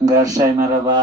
গারসাই মারাবা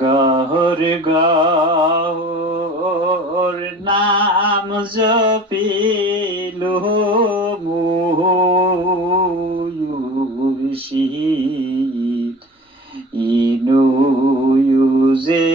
গহর গহর নাম জপিলু মুর্শিদ ইনু ইউজে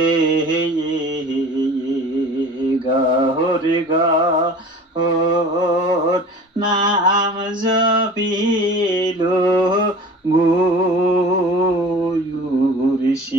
গহর গহর নাম জপিলু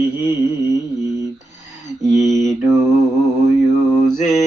মুর্শিদ ইনু ইউজে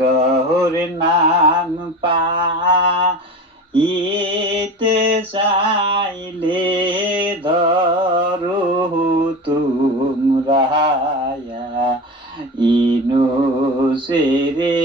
গহর নাম পাইতে চাইলে ধরো তোমরা ইনু সেরে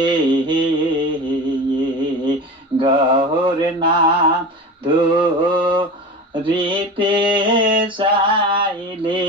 গহর নাম ধরিতে চাইলে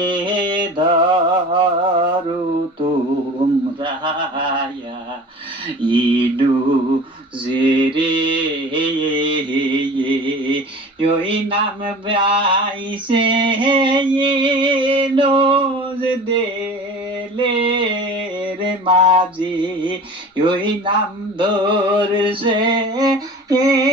ধরো তোমরা ইনু জেরে ওই নাম বাইসে নোজ দেলে রে মাঝি ওই নাম ধরছে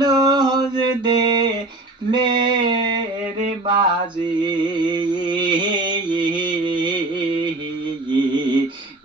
নোজ দে রে মাঝি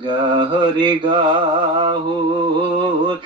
গহরে গহর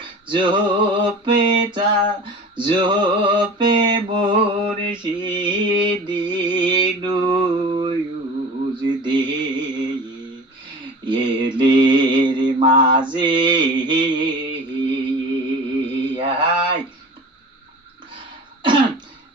জোপে মুর্শিদিনু দে এলের মাঝে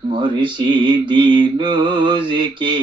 মুর্শিদিনু কে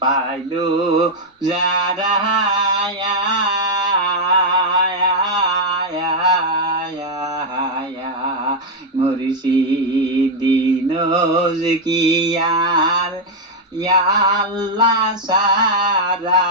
পাইলো যারা মুর্শিদিনু কি আর আল্লাহ সারা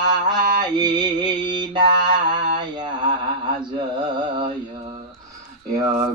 জয়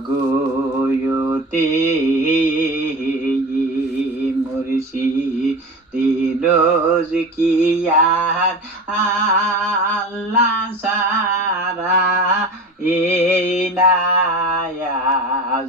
গোয়তে মুর্শিদিনু কি আর আল্লাহ সারা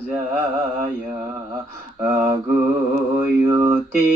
জয় গোয়তে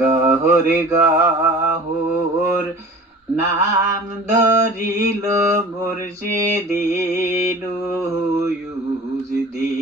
গহর গহর নাম ধরিল মুর্শিদিনু দে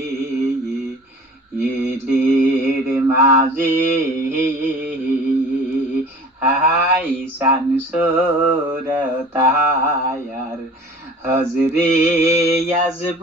এলের মাঝে হাই সানসর তায়ার হজরে আসব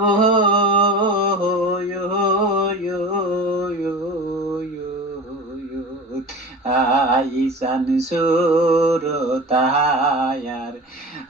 আইসান সুর তায়ার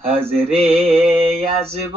হজরে আসব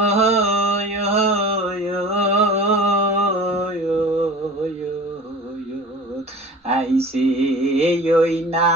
আইসে ওই না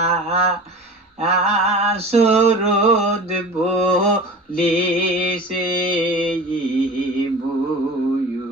সুরদ বলিছে বুয়ু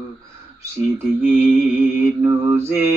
সিদিনু যে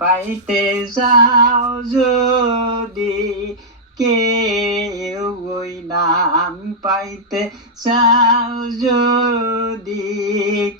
পাইতে যাও যদি কেউ ওই নাম পাইতে চাও যদি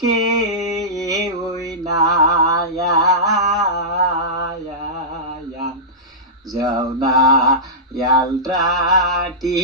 কেউ ওই যাও না ইয়ালট্রাটি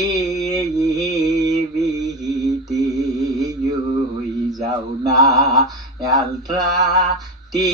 বিহিতি যাও না ইয়ালট্রাটি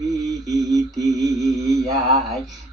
বিহিতি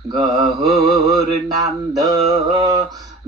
গহর নাম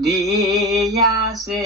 দিয়াছে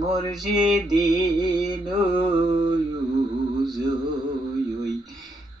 মুর্শিদিনু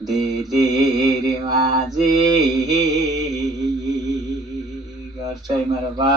দেলের মাঝে গারসাই মারাবা।